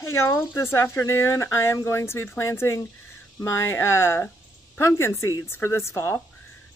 Hey y'all, this afternoon I am going to be planting my pumpkin seeds for this fall.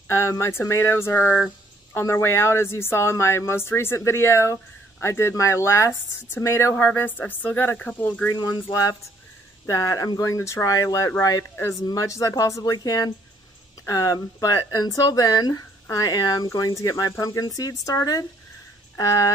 My tomatoes are on their way out, as you saw in my most recent video. I did my last tomato harvest. I've still got a couple of green ones left that I'm going to try let ripe as much as I possibly can. But until then, I am going to get my pumpkin seeds started.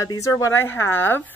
These are what I have.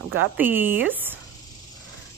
I've got these,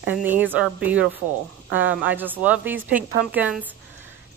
and these are beautiful. I just love these pink pumpkins.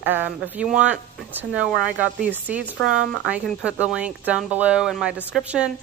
If you want to know where I got these seeds from, I can put the link down below in my description,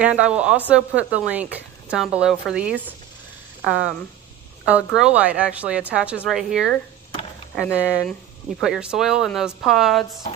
and I will also put the link down below for these. A grow light actually attaches right here, and then you put your soil in those pods,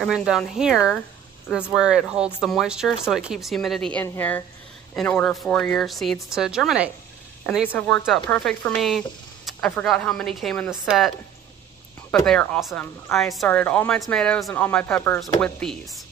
and then down here is where it holds the moisture, so it keeps humidity in here in order for your seeds to germinate. And these have worked out perfect for me. I forgot how many came in the set, but they are awesome. I started all my tomatoes and all my peppers with these,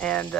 and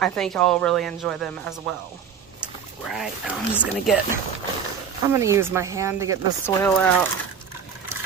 I think y'all really enjoy them as well. Right, I'm gonna use my hand to get the soil out,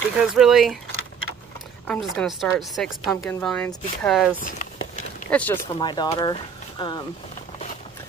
because really I'm just gonna start 6 pumpkin vines because it's just for my daughter.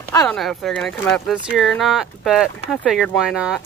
I don't know if they're gonna come up this year or not, but I figured why not.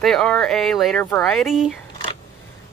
They are a later variety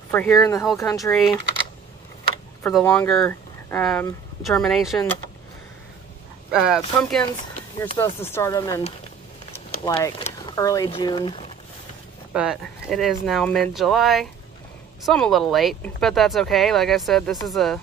for here in the hill country for the longer germination. Pumpkins, you're supposed to start them in like early June, but it is now mid-July, so I'm a little late, but that's okay. Like I said, this is a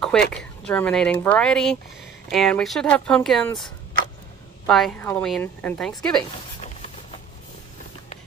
quick germinating variety, and we should have pumpkins by Halloween and Thanksgiving.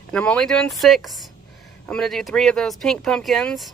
And I'm only doing 6. I'm gonna do 3 of those pink pumpkins,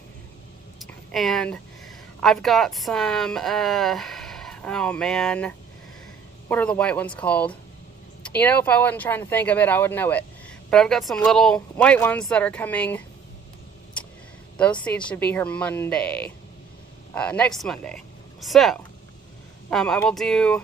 and I've got some, oh man, what are the white ones called? You know, if I wasn't trying to think of it, I would know it. But I've got some little white ones that are coming. Those seeds should be here Monday, next Monday. So, I will do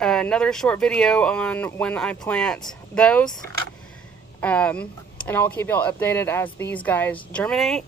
another short video on when I plant those, and I'll keep y'all updated as these guys germinate.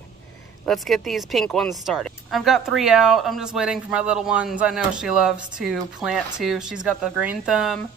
Let's get these pink ones started. I've got 3 out. I'm just waiting for my little ones. I know she loves to plant too. She's got the green thumb,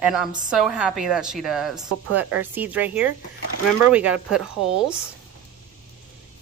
and I'm so happy that she does. We'll put our seeds right here. Remember, we gotta put holes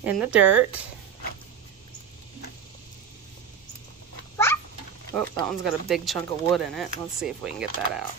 in the dirt. Oh, that one's got a big chunk of wood in it. Let's see if we can get that out.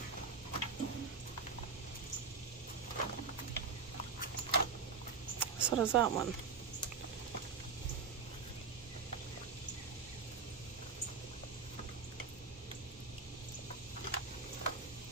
So does that one.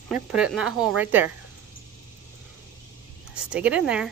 Here, put it in that hole right there. Stick it in there.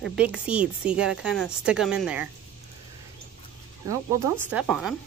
They're big seeds, so you gotta kind of stick them in there. Oh, well, don't step on them.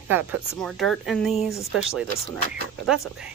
I gotta put some more dirt in these, especially this one right here, but that's okay.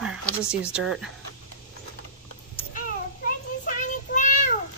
All right, I'll just use dirt. Put this on the ground.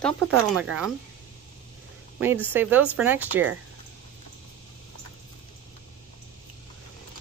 Don't put that on the ground. We need to save those for next year.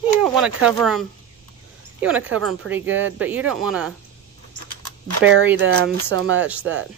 You don't want to cover them. You want to cover them pretty good, but you don't want to bury them so much that...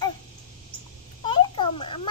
There you go, Mama.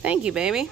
Thank you, baby.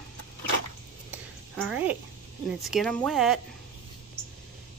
All right, let's get them wet.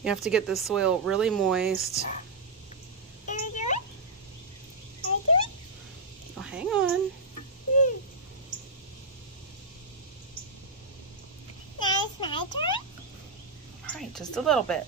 You have to get the soil really moist. Can I do it? Can I do it? Oh, hang on. Now it's my turn? All right, just a little bit.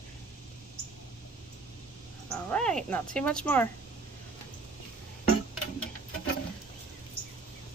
All right, not too much more.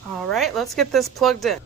All right, let's get this plugged in.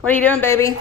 What are you doing, baby?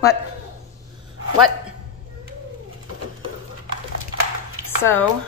What? What? So,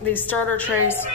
these starter trays.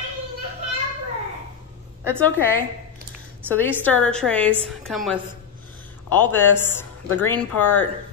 It's okay. So these starter trays come with all this, the green part,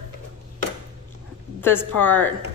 this part,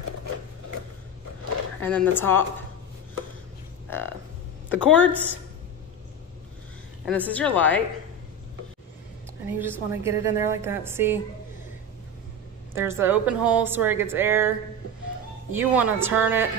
and then the top, the cords, and this is your light. And you just want to get it in there like that. See, there's the open hole so where it gets air. You want to turn it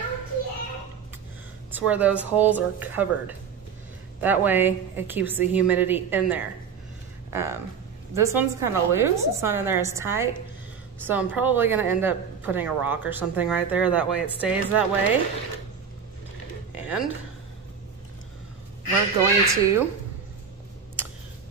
to where those holes are covered. That way it keeps the humidity in there. This one's kind of loose. It's not in there as tight. So I'm probably going to end up putting a rock or something right there. That way it stays that way. And we're going to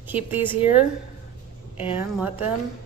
keep these here and let them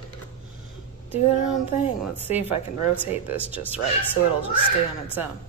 do their own thing. Let's see if I can rotate this just right so it'll just stay on its own.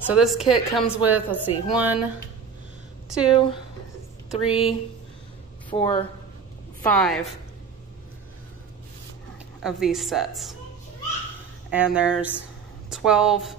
So this kit comes with, let's see, 1, 2, 3, 4, 5 of these sets. And there's 12.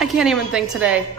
I can't even think today.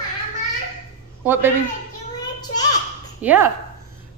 What, baby? Yeah.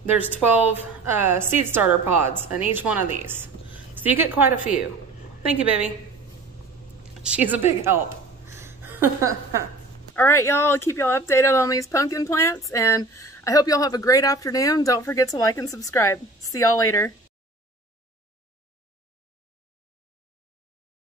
There's 12 seed starter pods in each one of these. So you get quite a few. Thank you, baby. She's a big help. All right, y'all, I'll keep y'all updated on these pumpkin plants, and I hope y'all have a great afternoon. Don't forget to like and subscribe. See y'all later.